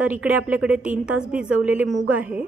तर इकडे आपल्याकडे 3 तास भिजवलेले मूग आहे,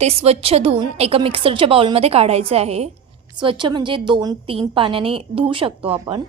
ते स्वच्छ धुवून एका मिक्सरच्या बाउलमध्ये काढायचे आहे. स्वच्छ म्हणजे 2-3 पाण्याने धुवू शकतो आपण.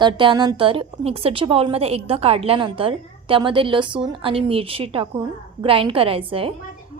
तर त्यानंतर मिक्सरच्या बाउलमध्ये एकदा काढल्यानंतर त्यामध्ये लसूण आणि मिरची टाकून ग्राइंड करायचं आहे.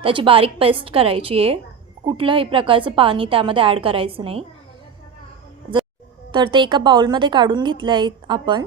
त्याची बारीक पेस्ट करायची आहे. कुठल्याही प्रकारचं पाणी त्यामध्ये ॲड करायचं नाही. तर ते एका बाउलमध्ये काढून घेतलं आहे आपण.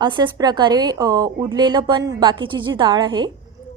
असेच प्रकारे उरलेलं पण बाकीची जी डाळ आहे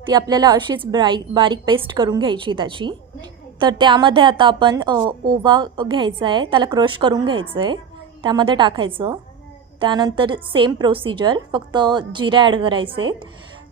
ती आपल्याला अशीच बारीक पेस्ट करून घ्यायची त्याची. तर त्यामध्ये आता आपण ओवा घ्यायचा आहे, त्याला क्रश करून घ्यायचं आहे, त्यामध्ये टाकायचं. त्यानंतर सेम प्रोसिजर, फक्त जिरे ॲड करायचे,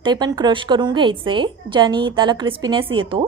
ते पण क्रश करून घ्यायचे, ज्याने त्याला क्रिस्पीनेस येतो,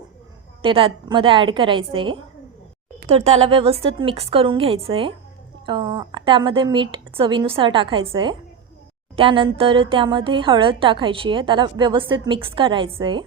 ते त्यामध्ये ॲड करायचे. तर त्याला व्यवस्थित मिक्स करून घ्यायचं आहे. त्यामध्ये मीठ चवीनुसार टाकायचं आहे. त्यानंतर त्यामध्ये हळद टाकायची आहे, त्याला व्यवस्थित मिक्स करायचं आहे,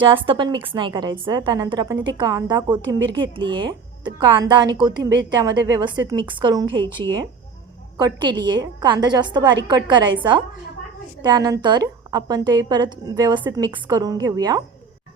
जास्त पण मिक्स नाही करायचं आहे. त्यानंतर आपण इथे कांदा कोथिंबीर घेतली आहे, तर कांदा आणि कोथिंबीर त्यामध्ये व्यवस्थित मिक्स करून घ्यायची आहे, कट केली आहे. कांदा जास्त बारीक कट करायचा. त्यानंतर आपण ते परत व्यवस्थित मिक्स करून घेऊया.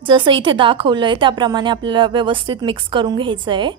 जसं इथे दाखवलं आहे त्याप्रमाणे आपल्याला व्यवस्थित मिक्स करून घ्यायचं आहे.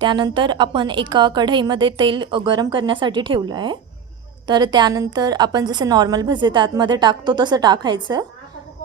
त्यानंतर आपण एका कढईमध्ये तेल गरम करण्यासाठी ठेवलं आहे. तर त्यानंतर आपण जसे नॉर्मल भजे त्यातमध्ये टाकतो तसं टाकायचं.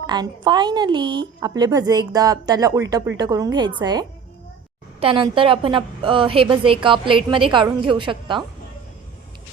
अँड फायनली आपले भजे एकदा त्याला उलटं पुलटं करून घ्यायचं आहे. त्यानंतर आपण हे भजे एका प्लेटमध्ये काढून घेऊ शकता.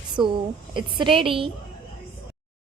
So it's ready.